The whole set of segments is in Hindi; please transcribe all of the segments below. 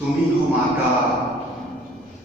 तुम ही हो माता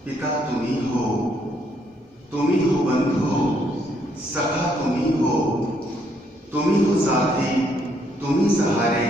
पिता, तुम ही हो बंधु सखा, तुम ही हो साथी, तुम ही सहारे,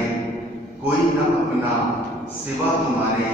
कोई न अपना सिवा तुम्हारे,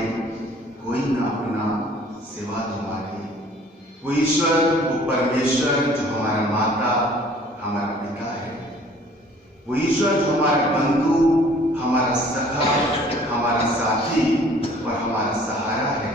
कोई न अपना सिवा तुम्हारे। वो ईश्वर, वो परमेश्वर जो हमारा माता, हमारा पिता है, वो ईश्वर जो हमारा बंधु, हमारा सखा, हमारा साथी और हमारा सहारा है,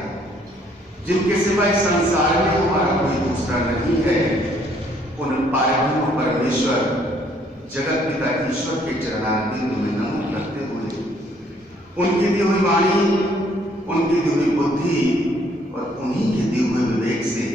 जिनके सिवा इस संसार में हमारा कोई दूसरा नहीं है। उन पारब्रह्म परमेश्वर जगत पिता ईश्वर के चरणारविंद में नमन करते हुए उनकी दी हुई वाणी, उनकी दी हुई बुद्धि और उन्हीं के दिए हुए विवेक से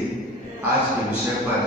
आज के विषय पर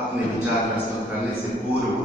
अपने विचार प्रस्तुत करने से पूर्व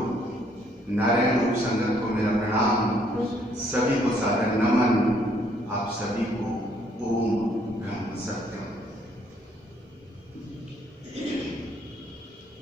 नारायण रूप संगत को मेरा प्रणाम, सभी को सादर नमन, आप सभी को ओम ब्रह्म सत्यम।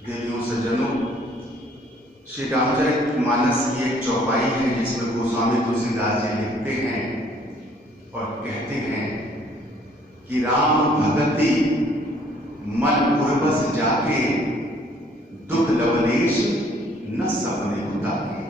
देवियों सज्जनों, श्री रामचरितमानस की एक चौपाई है जिसमें गोस्वामी तुलसीदास जी लिखते हैं और कहते हैं कि राम भगति मन पूर्वस जाके, दुख लवलेश न सपने उताके।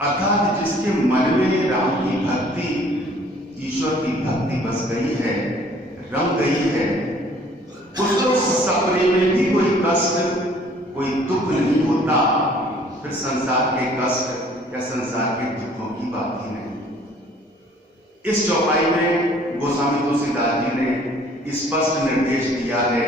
अर्थात जिसके मन में राम की भक्ति, ईश्वर की भक्ति बस गई है, रम गई है, उसको सपने में भी कोई कष्ट, कोई दुख नहीं होता। फिर संसार के कष्ट या संसार के दुखों की बात ही नहीं। इस चौपाई में गोस्वामी तुलसीदास जी ने स्पष्ट निर्देश दिया है,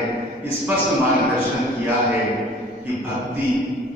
स्पष्ट मार्गदर्शन किया है कि भक्ति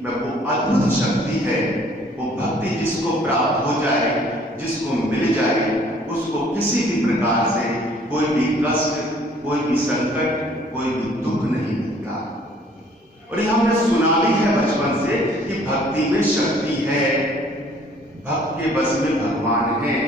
में वो अद्भुत शक्ति है। वो भक्ति जिसको प्राप्त हो जाए, जिसको मिल जाए, उसको किसी भी प्रकार से कोई भी कष्ट, कोई भी संकट, कोई भी दुख नहीं मिलता। और ये हमने सुना भी है बचपन से कि भक्ति में शक्ति है, भक्त के बस में भगवान है।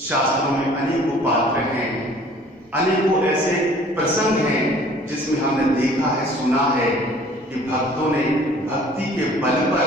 शास्त्रों में अनेकों पात्र हैं, अनेकों ऐसे प्रसंग हैं जिसमें हमने देखा है, सुना है कि भक्तों ने भक्ति के बल पर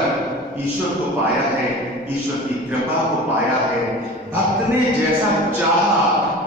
ईश्वर को पाया है, ईश्वर की कृपा को पाया है। भक्त ने जैसा चाहा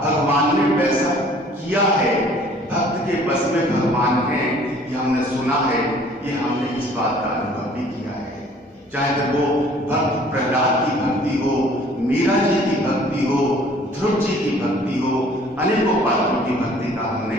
भगवान ने वैसा किया है। भक्त के बस में भगवान है, ये हमने सुना है, ये हमने इस बात का अनुभव भी किया है। चाहे वो भक्त प्रहलाद की भक्ति हो, मीरा जी की भक्ति हो, ध्रुव जी की भक्ति हो, अनेकों पात्रों की भक्ति का हमने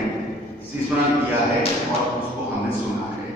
स्मरण किया है और उसको हमने सुना है।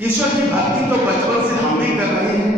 ईश्वर की भक्ति तो बचपन से हम भी कर रहे हैं,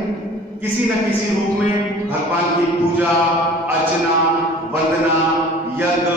किसी न किसी रूप में भगवान की पूजा, अर्चना, वंदना, यज्ञ,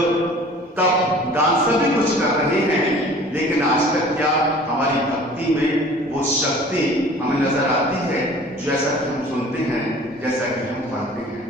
तप, दान सभी कुछ कर रहे हैं। लेकिन आज तक क्या हमारी भक्ति में वो शक्ति हमें नजर आती है जैसा कि हम सुनते हैं, जैसा कि हम पढ़ते हैं?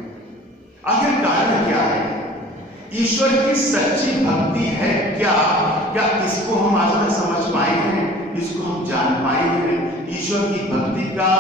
आखिर कारण क्या है? ईश्वर की सच्ची भक्ति है क्या? क्या इसको हम आज तक समझ पाए हैं? इसको हम जान पाए हैं? ईश्वर की भक्ति का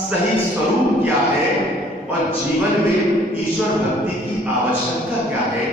सही स्वरूप क्या है और जीवन में ईश्वर भक्ति की आवश्यकता क्या है?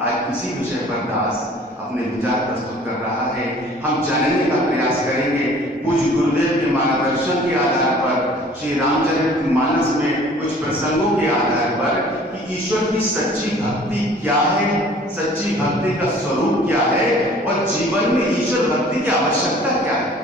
आज इसी विषय पर दास अपने विचार प्रस्तुत कर रहा है। हम जानने का प्रयास करेंगे पूज्य गुरुदेव के मार्गदर्शन के आधार पर, श्री रामचरितमानस में कुछ प्रसंगों के आधार पर कि ईश्वर की सच्ची भक्ति क्या है, सच्ची भक्ति का स्वरूप क्या है और जीवन में ईश्वर भक्ति की आवश्यकता क्या है।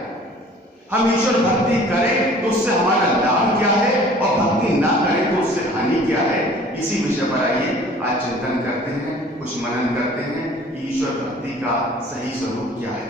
हम ईश्वर भक्ति करें तो उससे हमारा लाभ क्या है और भक्ति ना करें तो उससे हानि क्या है। इसी विषय पर आइए आज चिंतन करते हैं, कुछ मनन करते हैं कि ईश्वर भक्ति का सही स्वरूप क्या है।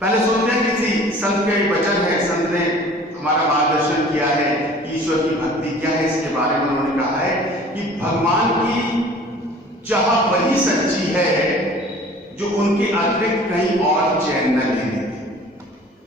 पहले सुनते हैं किसी संत के वचन है, संत ने हमारा मार्गदर्शन किया है कि ईश्वर की भक्ति क्या है। इसके बारे में उन्होंने कहा है कि भगवान की चाह वही सच्ची है जो उनके अतिरिक्त कहीं और चैन न लेती।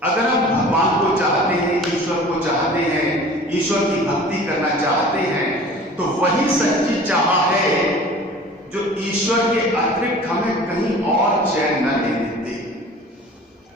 अगर हम भगवान को चाहते हैं, ईश्वर को चाहते हैं, ईश्वर की भक्ति करना चाहते हैं, तो वही सच्ची चाह है जो ईश्वर के अतिरिक्त हमें कहीं और चैन न लेने देते।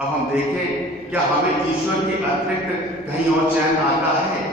अब हम देखें, क्या हमें ईश्वर के अतिरिक्त कहीं और चैन आता है?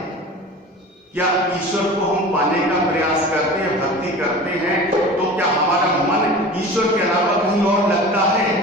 क्या ईश्वर को हम पाने का प्रयास करते हैं, भक्ति करते हैं, तो क्या हमारा मन ईश्वर के अलावा कहीं और लगता है?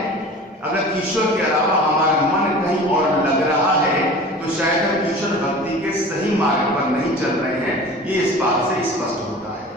अगर ईश्वर के अलावा हमारा मन कहीं और लग रहा है तो शायद हम ईश्वर भक्ति के सही मार्ग पर नहीं चल रहे हैं। ये इस बात से स्पष्ट होता है।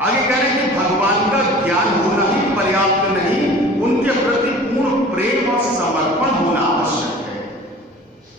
आगे कह रहे हैं कि भगवान का ज्ञान होना ही पर्याप्त नहीं, उनके प्रति पूर्ण प्रेम और समर्पण होना आवश्यक है।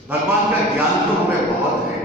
भगवान का ज्ञान तो हमें बहुत है,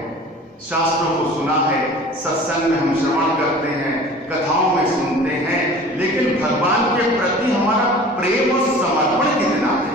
शास्त्रों को सुना है, सत्संग में हम श्रवण करते हैं, कथाओं में सुनते हैं, लेकिन भगवान के प्रति हमारा प्रेम और समर्पण कितना है?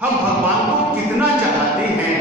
हम भगवान को कितना चाहते हैं?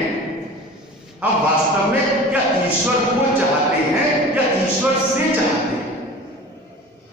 हम वास्तव में क्या ईश्वर को चाहते हैं या ईश्वर से चाहते हैं?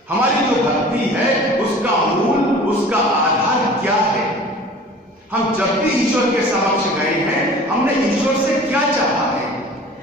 हमारी जो भक्ति है उसका मूल, उसका आधार क्या है? हम जब भी ईश्वर के समक्ष गए हैं, हमने ईश्वर से क्या चाहा है?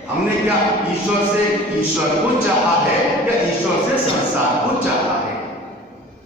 हमने क्या ईश्वर से ईश्वर को चाहा है या ईश्वर से संसार को चाहा है?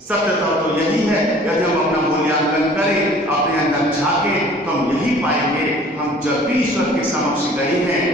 सत्यता तो यही है। यदि हम अपना मूल्यांकन करें, अपने अंदर झांकें, तो हम यही पाएंगे, हम जब भी ईश्वर के समक्ष गए हैं,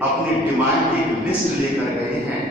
अपनी डिमांड की एक लिस्ट लेकर गए हैं।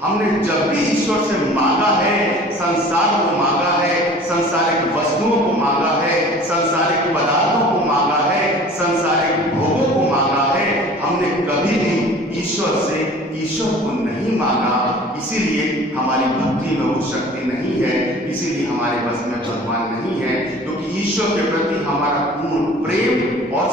हमने जब भी ईश्वर से मांगा है, संसार को मांगा है, संसारिक वस्तुओं को मांगा है, संसारिक पदार्थों को मांगा है, संसारिक भोगों को मांगा है, हमने कभी भी ईश्वर से ईश्वर को नहीं मांगा। इसीलिए हमारी भक्ति में वो शक्ति नहीं है, इसीलिए हमारे बस में भगवान नहीं है, क्योंकि ईश्वर के प्रति हमारा पूर्ण प्रेम और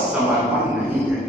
समर्पण नहीं है।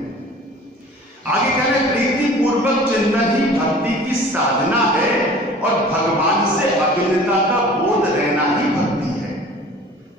आगे कह रहे प्रीति पूर्वक चिंतन ही भक्ति की साधना है और भगवान से अभिन्नता का बोध रहना ही भक्ति है।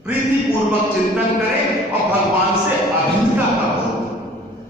प्रीति पूर्वक चिंतन करें और भगवान से अभिन्नता का बोध।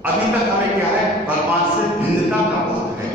अभी तक हमें क्या है? भगवान से भिन्नता का बोध है।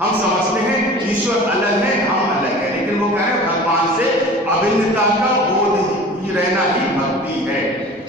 हम समझते हैं ईश्वर अलग है, हम अलग है, लेकिन वो कह रहे हैं भगवान से अभिन्नता का बोध ही रहना ही भक्ति है।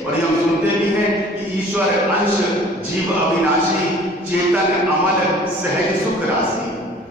और ये हम सुनते भी हैं कि ईश्वर अंश, जीव अविनाशी, चेतन अमल, सहज सुख राशि।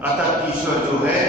अतः ईश्वर जो है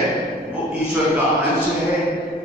वो ईश्वर का अंश है,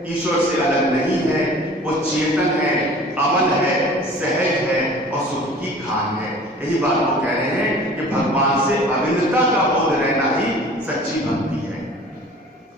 ईश्वर से अलग नहीं है, वो चेतन है, अमल है, सहज है और सुख की खान है। यही बात वो कह रहे हैं कि भगवान से अभिन्नता का बोध रहना ही सच्ची भक्ति है।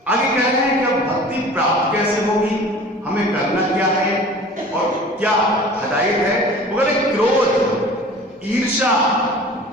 आगे कह रहे हैं कि अब भक्ति प्राप्त कैसे होगी, हमें करना क्या है और क्या हदायत है? वो कह रहे क्रोध, ईर्ष्या,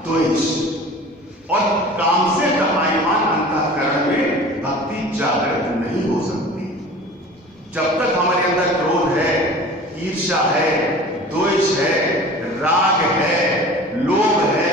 द्वेष और काम से तपायमान अंतःकरण में भक्ति जागृत नहीं हो सकती। जब तक हमारे अंदर क्रोध है, ईर्ष्या है, द्वेष है, राग है, लोभ है,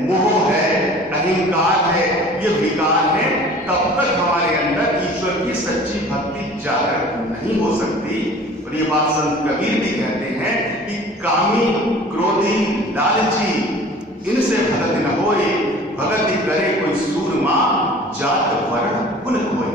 मोह है, अहंकार है, ये विकार है, तब तक हमारे अंदर ईश्वर की सच्ची भक्ति जागृत नहीं हो सकती। और ये बात संत कबीर भी कहते हैं कि कामी, क्रोधी, लालची, इनसे भगत न होए, भगति करे कोई सूरमा, जात वर्ण कुल खोए।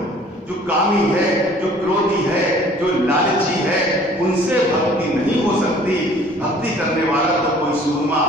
जो कामी है, जो क्रोधी है, जो लालची है, उनसे भक्ति नहीं हो सकती। भक्ति करने वाला तो कोई सूरमा,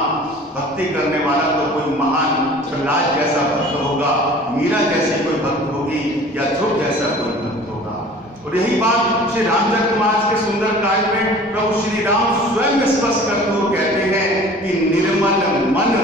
भक्ति करने वाला तो कोई महान प्रहलाद जैसा भक्त होगा, मीरा जैसी कोई भक्त होगी या ध्रुव जैसा कोई भक्त होगा। और यही बात श्री रामचरितमानस के सुंदर कांड में प्रभु श्री राम स्वयं स्पष्ट करते हुए कहते हैं कि निर्मल मन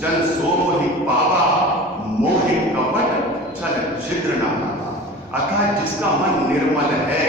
जन सो मोहि पावा, मोहि कपट छल छिद्र न पावा। अर्थात जिसका मन निर्मल है,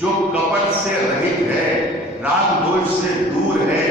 जो कपट से रहित है, राग द्वेष से दूर है,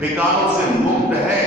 विकारों से मुक्त है,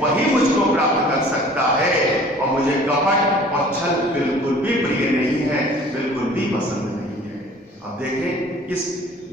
वही मुझको प्राप्त कर सकता है। और मुझे कपट और छल बिल्कुल भी प्रिय नहीं है, बिल्कुल भी पसंद नहीं है। अब देखें इस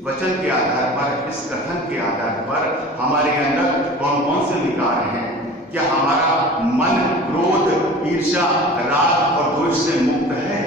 वचन के आधार पर, इस कथन के आधार पर हमारे अंदर कौन कौन से विकार हैं। क्या हमारा मन क्रोध, ईर्ष्या, राग और द्वेष से मुक्त है?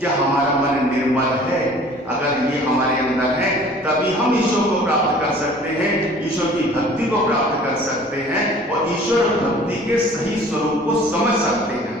क्या हमारा मन निर्मल है? अगर ये हमारे अंदर है, तभी हम ईश्वर को प्राप्त कर सकते हैं, ईश्वर की भक्ति को प्राप्त कर सकते हैं और ईश्वर भक्ति के सही स्वरूप को समझ सकते हैं।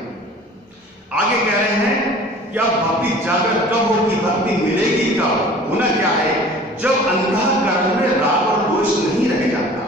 आगे कह रहे हैं कि अब भक्ति जागृत कब होगी, भक्ति मिलेगी कब? होना क्या है? जब अंतःकरण में राग और द्वेष नहीं रह जाता,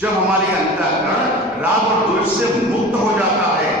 जब हमारी अंतःकरण राग और द्वेष से मुक्त हो जाता है,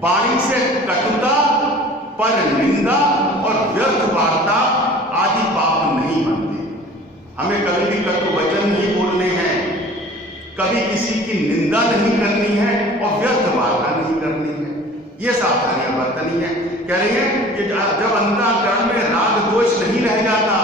वाणी से कटुता, पर निंदा और व्यर्थ वार्ता आदि पाप नहीं बनते। हमें कभी भी कटु वचन नहीं बोलने हैं, कभी किसी की निंदा नहीं करनी है और व्यर्थ वार्ता नहीं करनी है। ये सावधानियां बरतनी है। कह रही है कि जब अंतःकरण में राग द्वेष नहीं रह जाता,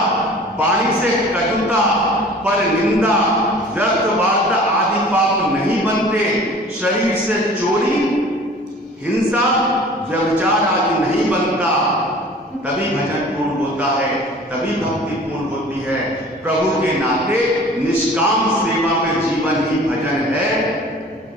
वाणी से कटुता, पर निंदा, व्यर्थ वार्ता आदि पाप नहीं बनते, शरीर से चोरी, हिंसा, व्यभिचार आदि नहीं बनता, तभी भजन पूर्ण होता होता है तभी भक्ति पूर्ण होती है। प्रभु के नाते निष्काम सेवा में जीवन ही भजन है,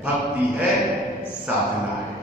भक्ति है, साधना है।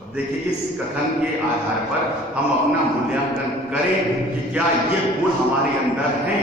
अब देखिए, इस कथन के आधार पर हम अपना मूल्यांकन करें कि क्या ये गुण हमारे अंदर हैं।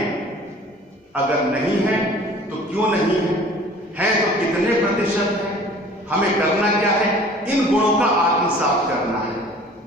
अगर नहीं है तो क्यों नहीं है तो कितने प्रतिशत है। हमें करना क्या है, इन गुणों का आत्मसात करना है।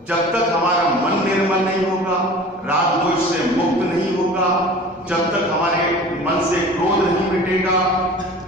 जब तक हमारा मन निर्मल नहीं होगा, राग द्वेष से मुक्त नहीं होगा, जब तक हमारे मन से क्रोध नहीं मिटेगा,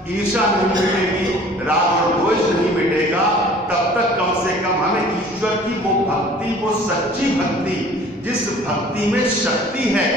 ईर्ष्या नहीं मिटेगी, राग और द्वेष नहीं मिटेगा, तब तक कम से कम हमें ईश्वर की वो भक्ति, वो सच्ची भक्ति, जिस भक्ति में शक्ति है,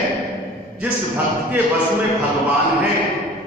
जिस भक्त के बस में भगवान है,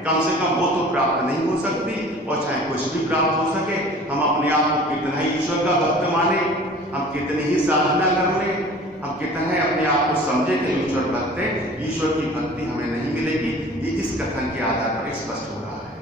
कम से कम वो तो प्राप्त नहीं हो सकती। और चाहे कुछ भी प्राप्त हो सके, हम अपने आप को कितना ही ईश्वर का भक्त माने, हम कितनी ही साधना कर ले, हम कितना है अपने आप को समझे कि ईश्वर भक्त है, ईश्वर की भक्ति हमें नहीं मिलेगी। ये इस कथन के आधार पर स्पष्ट हो रहा है।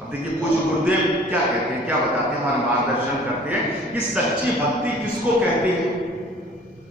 अब देखिए, पूज्य गुरुदेव क्या कहते हैं, क्या बताते हैं, हमारा मार्गदर्शन करते हैं कि सच्ची भक्ति किसको कहते हैं।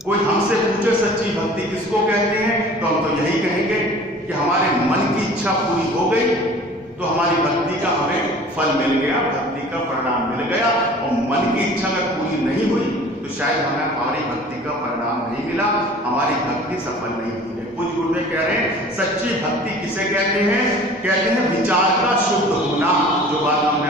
कोई हमसे पूछे सच्ची भक्ति किसको कहते हैं, तो हम तो यही कहेंगे कि हमारे मन की इच्छा पूरी हो गई तो हमारी भक्ति का हमें फल मिल गया, भक्ति का परिणाम मिल गया। और मन की इच्छा अगर पूरी नहीं हुई तो शायद हमें हमारी भक्ति का परिणाम नहीं मिला, हमारी भक्ति सफल नहीं हुई है। कुछ गुरुदेव कह रहे हैं सच्ची भक्ति किसे कहते हैं, कहते हैं विचार का शुद्ध होना। जो बात हमने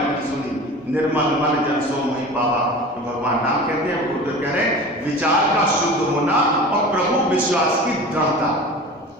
अभी सुनी, निर्मल मन जन सो मोहि पावा, तो भगवान नाम कहते हैं। गुरुदेव कह रहे हैं विचार का शुद्ध होना और प्रभु विश्वास की दृढ़ता।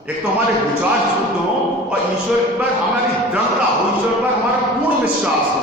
एक तो हमारे विचार शुद्ध हो और ईश्वर पर हमारी दृढ़ता हो, ईश्वर पर हमारा पूर्ण विश्वास हो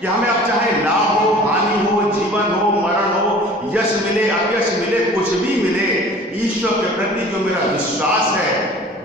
कि हमें अब चाहे लाभ हो, हानि हो, जीवन हो, मरण हो, यश मिले, अयश मिले, कुछ भी मिले, ईश्वर के प्रति जो मेरा विश्वास है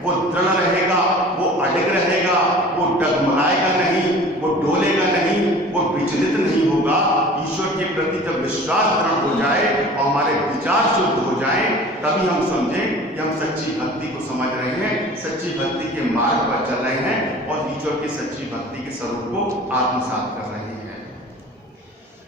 वो दृढ़ रहेगा, वो अडिग रहेगा, वो डगमगाएगा नहीं, वो डोलेगा नहीं, वो विचलित नहीं होगा। ईश्वर के प्रति जब विश्वास दृढ़ हो जाए और हमारे विचार शुद्ध हो जाए, तभी हम समझें कि हम सच्ची भक्ति को समझ रहे हैं, सच्ची भक्ति के मार्ग पर चल रहे हैं और ईश्वर की सच्ची भक्ति के स्वरूप को आत्मसात कर रहे हैं।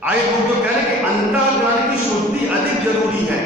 आइए गुरु कह रहे कि अंतःकरण की शुद्धि अधिक जरूरी है।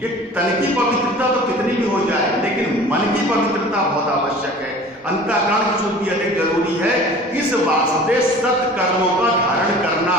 ये तन की पवित्रता तो कितनी भी हो जाए, लेकिन मन की पवित्रता बहुत आवश्यक है। अंतःकरण की शुद्धि अधिक जरूरी है। इस वास्ते सत्कर्मों का धारण करना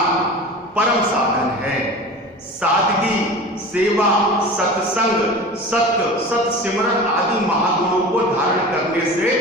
परम साधन है। सादगी, सेवा, सत्संग, सत्य, सत सिमरन आदि महागुणों को धारण करने से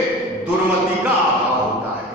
दुर्मति का अभाव होता है।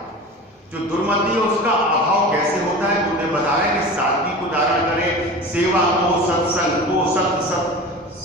जो दुर्मति है उसका अभाव कैसे होता है, गुरुदेव बता रहे हैं कि सादगी को धारण करें, सेवा को, सत्संग को, सत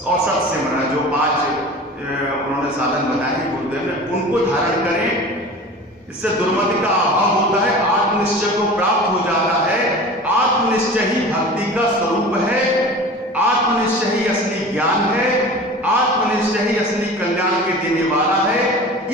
और सत सिमरन, जो 5 उन्होंने साधन बताए हैं गुरुदेव ने, उनको धारण करें। इससे दुर्मति का अभाव होता है, आत्मनिश्चय को प्राप्त हो जाता है। आत्मनिश्चय ही भक्ति का स्वरूप है, आत्मनिश्चय ही असली ज्ञान है, आत्मनिश्चय ही असली कल्याण के देने वाला है।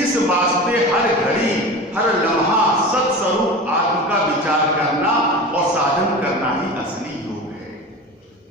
इस वास्ते हर घड़ी, हर लम्हा सत्स्वरूप आत्म का विचार करना और साधन करना ही असली योग है।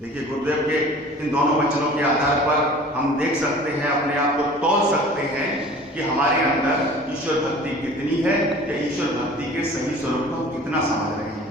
देखिए, गुरुदेव के इन दोनों वचनों के आधार पर हम देख सकते हैं, अपने आप को तौल सकते हैं कि हमारे अंदर ईश्वर भक्ति कितनी है या ईश्वर भक्ति के सही स्वरूप को कितना समझ रहे हैं।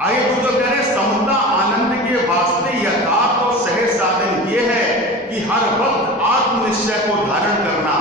आइए गुरुदेव कह रहे हैं समता आनंद के वास्ते यथार्थ और सहज साधन ये है कि हर वक्त आत्मनिश्चय को धारण करना,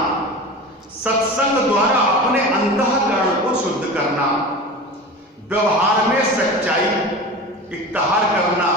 सत्संग द्वारा अपने अंतःकरण को शुद्ध करना, व्यवहार में सच्चाई इख्तियार करना,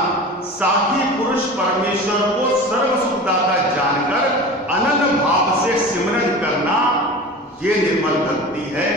साखी पुरुष परमेश्वर को सर्व सुखदाता जानकर अनन्य भाव से सिमरन करना, ये निर्मल भक्ति है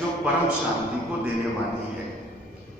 जो परम शांति को देने वाली है।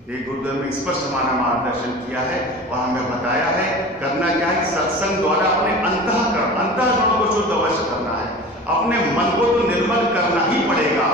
ये गुरुदेव ने स्पष्ट हमारा मार्गदर्शन किया है और हमें बताया है करना क्या है। सत्संग द्वारा अपने अंतःकरण को शुद्ध अवश्य करना है, अपने मन को तो निर्मल करना ही पड़ेगा।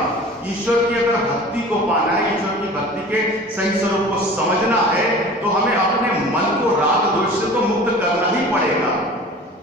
ईश्वर की अगर भक्ति को पाना है, ईश्वर की भक्ति के सही स्वरूप को समझना है, तो हमें अपने मन को राग द्वेष से तो मुक्त करना ही पड़ेगा।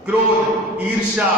क्रोध, ईर्ष्या,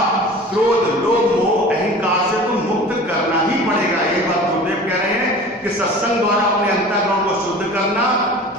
क्रोध, लोभ, मोह, अहंकार से तो मुक्त करना ही पड़ेगा। ये बात गुरुदेव कह रहे हैं कि सत्संग द्वारा अपने अंतःकरण को शुद्ध करना,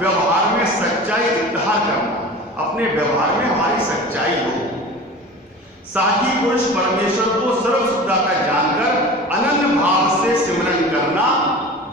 व्यवहार में सच्चाई इख्तियार करना, अपने व्यवहार में हमारी सच्चाई हो, साखी पुरुष परमेश्वर को सर्व सुखदाता जानकर अनन्य भाव से सिमरन करना,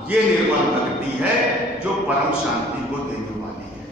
ये निर्मल भक्ति है जो परम शांति को देने वाली है।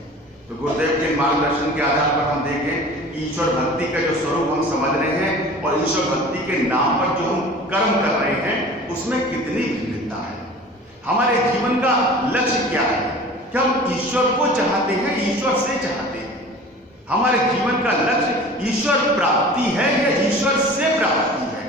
तो गुरुदेव के मार्गदर्शन के आधार पर हम देखें ईश्वर भक्ति का जो स्वरूप हम समझ रहे हैं और ईश्वर भक्ति के नाम पर जो हम कर्म कर रहे हैं उसमें कितनी भिन्नता है। हमारे जीवन का लक्ष्य क्या है? क्या हम ईश्वर को चाहते हैं, ईश्वर से चाहते हैं? हमारे जीवन का लक्ष्य ईश्वर प्राप्ति है या ईश्वर से प्राप्ति है?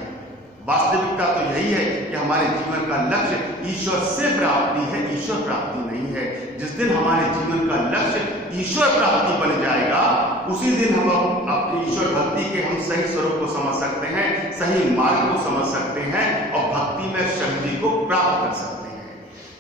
वास्तविकता तो यही है कि हमारे जीवन का लक्ष्य ईश्वर से प्राप्ति है, ईश्वर प्राप्ति नहीं है। जिस दिन हमारे जीवन का लक्ष्य ईश्वर प्राप्ति बन जाएगा, उसी दिन हम अपनी ईश्वर भक्ति के हम सही स्वरूप को समझ सकते हैं, सही मार्ग को समझ सकते हैं और भक्ति में शक्ति को प्राप्त कर सकते हैं।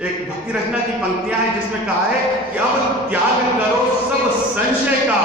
एक भक्ति रचना की पंक्तियां हैं जिसमें कहा है कि अब त्याग करो सब संशय का,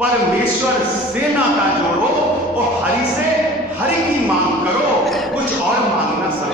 परमेश्वर से नाता जोड़ो और हरि से हरि की मांग करो, कुछ और मांगना सब।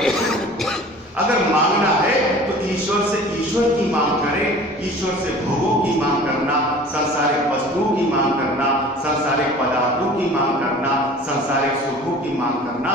अगर मांगना है तो ईश्वर से ईश्वर की मांग करें, ईश्वर से भोगों की मांग करना, सांसारिक वस्तुओं की मांग करना, सांसारिक पदार्थों की मांग करना, सांसारिक सुखों की मांग करना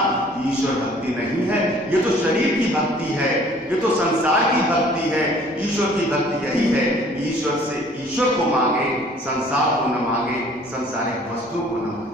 ईश्वर भक्ति नहीं है। ये तो शरीर की भक्ति है, ये तो संसार की भक्ति है। ईश्वर की भक्ति यही है, ईश्वर से ईश्वर को मांगे, संसार को न मांगे, सांसारिक वस्तुओं को न मांगे।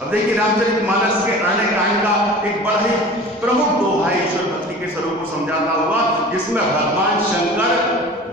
अब देखिए रामचरितमानस के अरण्यकांड का एक बड़ा ही प्रमुख दोहा है ईश्वर भक्ति के स्वरूप को समझाता हुआ, जिसमें भगवान शंकर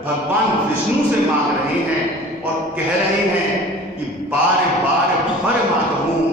भगवान विष्णु से मांग रहे हैं और कह रहे हैं कि बार बार भर मांगहूं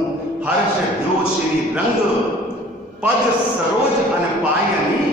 हर्ष द्यो श्री रंग, पद सरोज अनपायनी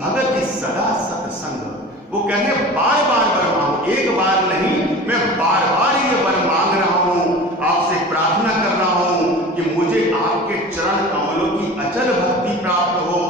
भगत सदा सत्संग। वो कह रहे बार बार वर मांगो, एक बार नहीं, मैं बार बार ये वर मांग रहा हूं, आपसे प्रार्थना कर रहा हूं कि मुझे आपके चरण कमलों की अचल भक्ति प्राप्त हो,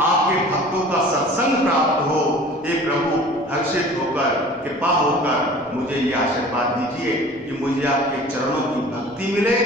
आपके भक्तों का सत्संग प्राप्त हो। हे प्रभु, हर्षित होकर कृपा होकर मुझे ये आशीर्वाद दीजिए कि मुझे आपके चरणों की भक्ति मिले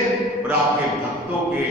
और आपके भक्तों के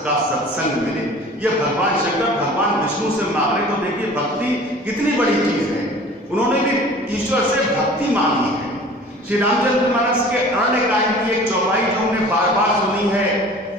का सत्संग मिले। ये भगवान शंकर भगवान विष्णु से मांग रहे। तो देखिए भक्ति कितनी बड़ी चीज है, उन्होंने भी ईश्वर से भक्ति मांगी है। श्री रामचरितमानस के अरण्यकांड की एक चौपाई जो हमने बार बार सुनी है,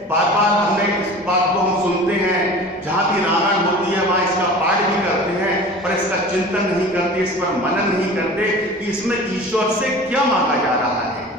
बार बार हमने इस बात को हम सुनते हैं, जहां भी रामायण होती है वहां इसका पाठ भी करते हैं, पर इसका चिंतन नहीं करते, इस पर मनन नहीं करते कि इसमें ईश्वर से क्या मांगा जा रहा है।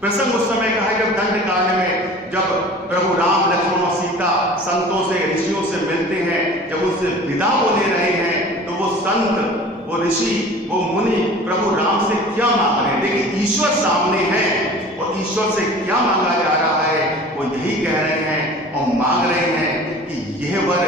प्रसंग उस समय का है जब दंडकांड में जब प्रभु राम लक्ष्मण और सीता संतों से ऋषियों से मिलते हैं, जब उनसे विदा वो ले रहे हैं, तो वो संत, वो ऋषि, वो मुनि प्रभु राम से क्या मांग रहे हैं। देखिए ईश्वर सामने है और ईश्वर से क्या मांगा जा रहा है, वो यही कह रहे हैं और मांग रहे हैं कि यह वर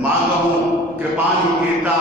मांगहूं कृपा निकेता,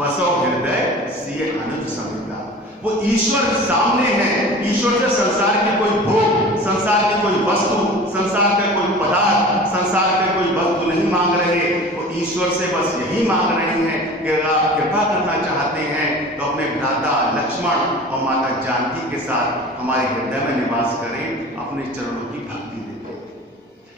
बसो हृदय सिए अनुज समिता। वो ईश्वर सामने है, ईश्वर से संसार के कोई भोग, संसार की कोई वस्तु, संसार का कोई पदार्थ, संसार के कोई वस्तु नहीं मांग रहे। वो ईश्वर से बस यही मांग रहे हैं कि अगर आप कृपा करना चाहते हैं तो अपने भ्राता लक्ष्मण और माता जानकी के साथ हमारे हृदय में निवास करें, अपने चरणों की भक्ति दें।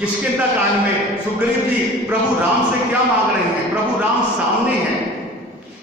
किष्किंधा कांड में सुग्रीव जी प्रभु राम से क्या मांग रहे हैं? प्रभु राम सामने हैं।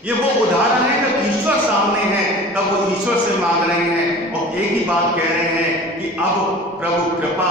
ये वो उदाहरण है जब ईश्वर सामने है तब वो ईश्वर से मांग रहे हैं और एक ही बात कह रहे हैं कि अब प्रभु कृपा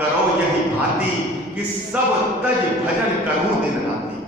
करो यही भांति कि सब तज भजन करूं दिन राति।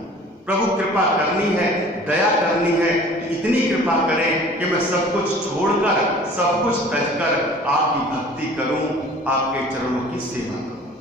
प्रभु कृपा करनी है, दया करनी है, इतनी कृपा करें कि मैं सब कुछ छोड़कर, सब कुछ तजकर आपकी भक्ति करूं, आपके चरणों की सेवा करूं।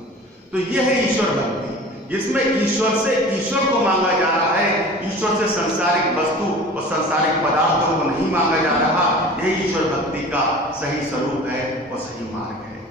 तो यह है ईश्वर भक्ति, जिसमें ईश्वर से ईश्वर को मांगा जा रहा है, ईश्वर से संसारिक वस्तु और संसारिक पदार्थों को नहीं मांगा जा रहा। यह ईश्वर भक्ति का सही स्वरूप है और सही मार्ग है।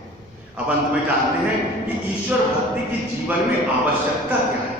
अब अंत में जानते हैं कि ईश्वर भक्ति की जीवन में आवश्यकता क्या है।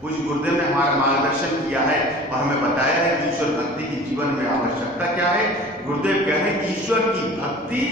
कुछ गुरुदेव ने हमारा मार्गदर्शन किया है और हमें बताया है कि ईश्वर भक्ति की जीवन में आवश्यकता क्या है। गुरुदेव कह रहे हैं ईश्वर की भक्ति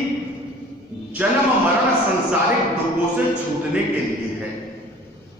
जन्म मरण संसारिक दुखों से छूटने के लिए है।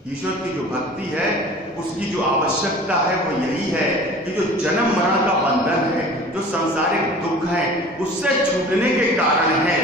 ईश्वर की जो भक्ति है उसकी जो आवश्यकता है वो यही है कि जो जन्म मरण का बंधन है, जो सांसारिक दुख है, उससे छूटने के कारण है,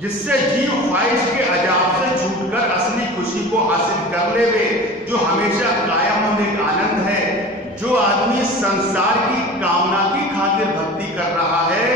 जिससे जीव ख्वाहिश के अजाब से छूटकर असली खुशी को हासिल कर लेवे, जो हमेशा कायम एक आनंद है। जो आदमी संसार की कामना की खातिर भक्ति कर रहा है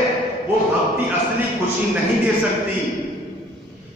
वो भक्ति असली खुशी नहीं दे सकती।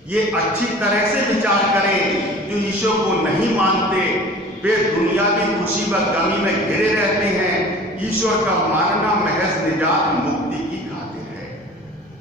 ये अच्छी तरह से विचार करें, जो ईश्वर को नहीं मानते वे दुनियावी खुशी व गमी में घिरे रहते हैं। ईश्वर का मानना महज निजात मुक्ति की खातिर है।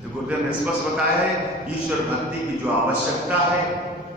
तो गुरुदेव ने स्पष्ट बताया है ईश्वर भक्ति की जो आवश्यकता है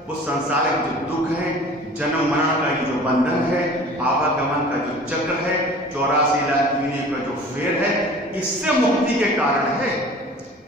वो संसारिक जो दुख है, जन्म मरण का ये जो बंधन है, आवागमन का जो चक्र है, 84 लाख योनियों का जो फेर है, इससे मुक्ति के कारण है।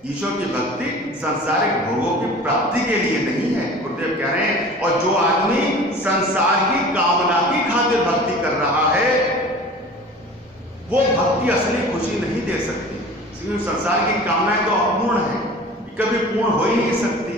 ईश्वर की भक्ति संसारिक भोगों की प्राप्ति के लिए नहीं है, गुरुदेव कह रहे हैं। और जो आदमी संसार की कामना की खातिर भक्ति कर रहा है, वो भक्ति असली खुशी नहीं दे सकती। संसार की कामनाएं तो अपूर्ण है, कभी पूर्ण हो ही नहीं सकती।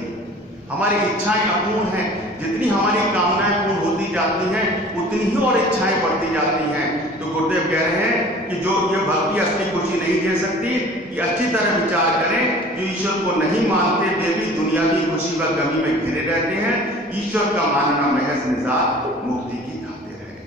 हमारी इच्छाएं अपूर्ण हैं, जितनी हमारी कामनाएं पूर्ण होती जाती हैं उतनी ही और इच्छाएं बढ़ती जाती हैं। तो गुरुदेव कह रहे हैं कि जो ये भक्ति असली खुशी नहीं दे सकती, ये अच्छी तरह विचार करें। जो ईश्वर को नहीं मानते वे भी दुनिया की खुशी व गमी में घिरे रहते हैं। ईश्वर का मानना महज निजात मुक्ति की खातिर है।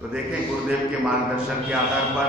तो देखें, गुरुदेव के मार्गदर्शन के आधार पर,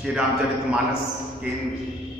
श्री रामचरितमानस के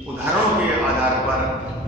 उदाहरणों के आधार पर,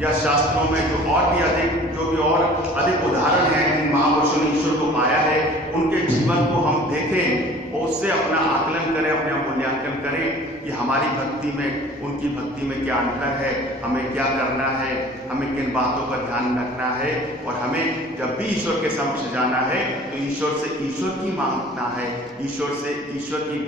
या शास्त्रों में जो भी और अधिक उदाहरण हैं जिन महापुरुषों ने ईश्वर को पाया है, उनके जीवन को हम देखें और उससे अपना आकलन करें, अपना मूल्यांकन करें कि हमारी भक्ति में उनकी भक्ति में क्या अंतर है, हमें क्या करना है, हमें किन बातों पर ध्यान रखना है। और हमें जब भी ईश्वर के समक्ष जाना है तो ईश्वर से ईश्वर की मांगना है, ईश्वर से ईश्वर की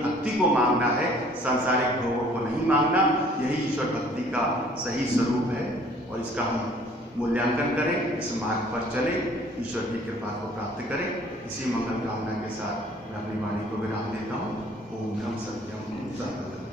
भक्ति को मांगना है, सांसारिक भोगों को नहीं मांगना। यही ईश्वर भक्ति का सही स्वरूप है और इसका हम मूल्यांकन करें, इस मार्ग पर चलें, ईश्वर की कृपा को प्राप्त करें। इसी मंगल कामना के साथ मैं अपनी वाणी को विराम देता हूँ। ओम नमः सत्यम सत्यम।